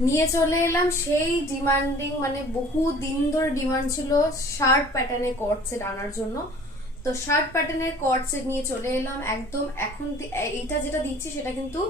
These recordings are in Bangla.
নিয়ে চলে এলাম সেই ডিমান্ডিং, মানে বহু দিন ধরে ডিমান্ড ছিল শার্ট প্যাটার্নে কট সেট আনার জন্য। তো শার্ট প্যাটার্নের কট সেট নিয়ে চলে এলাম একদম। এখন এইটা যেটা দিচ্ছি সেটা কিন্তু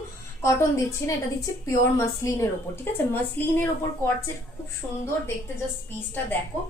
কটন দিচ্ছি না, এটা দিচ্ছি পিওর মাসলিনের ওপর। ঠিক আছে, মাসলিনের ওপর কট সেট, খুব সুন্দর দেখতে। জাস্ট পিসটা দেখো।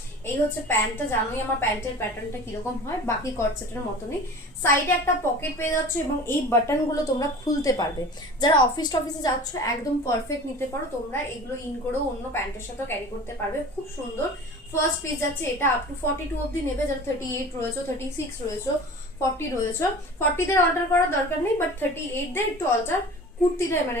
এই হচ্ছে প্যান্টটা, জানোই আমার প্যান্টের প্যাটার্নটা কিরকম হয়, বাকি কট সেটের মতনই। সাইডে একটা পকেট পেয়ে যাচ্ছে এবং এই বাটনগুলো তোমরা খুলতে পারবে। যারা অফিস টফিসে যাচ্ছ একদম পারফেক্ট নিতে পারো তোমরা। এগুলো ইন করেও অন্য প্যান্টের সাথেও ক্যারি করতে পারবে, খুব সুন্দর। ফার্স্ট পিস যাচ্ছে এটা আপ টু 42 অবধি নেবে, যারা 38 রয়েছে, 36 রয়েছে, 40 রয়েছে। 40 দের অর্ডার করার দরকার নেই, বাট 38 দের একটু অল্টার কুর্তিটা মানে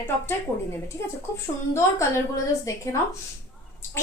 টপটাই করে নেবে। ঠিক আছে, খুব সুন্দর কালার গুলো, জাস্ট দেখে নাও।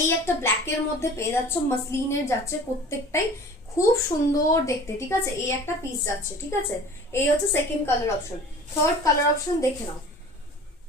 এই একটা ব্ল্যাকের মধ্যে পেয়ে যাচ্ছ, মাসলিনের যাচ্ছে প্রত্যেকটাই, খুব সুন্দর দেখতে। ঠিক আছে, এই একটা পিস যাচ্ছে। ঠিক আছে, এই হচ্ছে second colour option. Third colour option দেখে নাও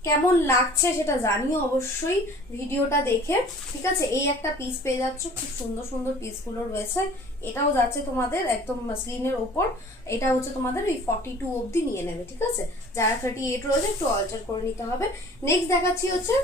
কেমন লাগছে সেটা জানিও অবশ্যই ভিডিওটা দেখে। ঠিক আছে, এই একটা পিস পেয়ে যাচ্ছ, খুব সুন্দর সুন্দর পিসগুলো রয়েছে। এটাও যাচ্ছে তোমাদের একদম মাসলিনের ওপর। এটা হচ্ছে তোমাদের ওই 42 অবধি নিয়ে নেবে। ঠিক আছে, যারা 38 রয়েছে একটু অল্টার করে নিতে হবে। নেক্সট দেখাচ্ছি হচ্ছে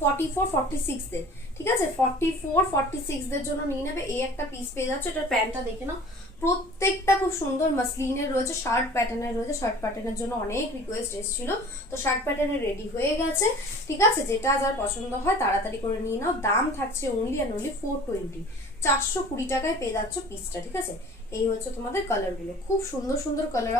44 46 দের। ঠিক আছে, 44 46 দের জন্য নিয়ে নেবে। এই একটা পিস পেয়ে যাচ্ছে, এটার প্যান্টটা দেখে নাও। প্রত্যেকটা খুব সুন্দর মাসলিনের রয়েছে, শার্ট প্যাটার্নের রয়েছে। শার্ট প্যাটার্নের জন্য অনেক রিকোয়েস্ট এসেছিল, তো শার্ট প্যাটার্নে রেডি হয়ে গেছে। ঠিক আছে, যেটা যার পছন্দ হয় তাড়াতাড়ি করে নিয়ে নাও। দাম থাকছে অনলি অ্যান্ড অনলি 420, 420 টাকায় পেয়ে যাচ্ছ পিসটা। ঠিক আছে, এই হচ্ছে তোমাদের কালারগুলো, খুব সুন্দর সুন্দর কালার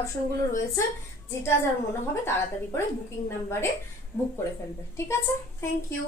অপশনগুলো রয়েছে। যেটা যার মনে হবে তাড়াতাড়ি করে বুকিং নাম্বারে বুক করে ফেলবে। ঠিক আছে, থ্যাংক ইউ।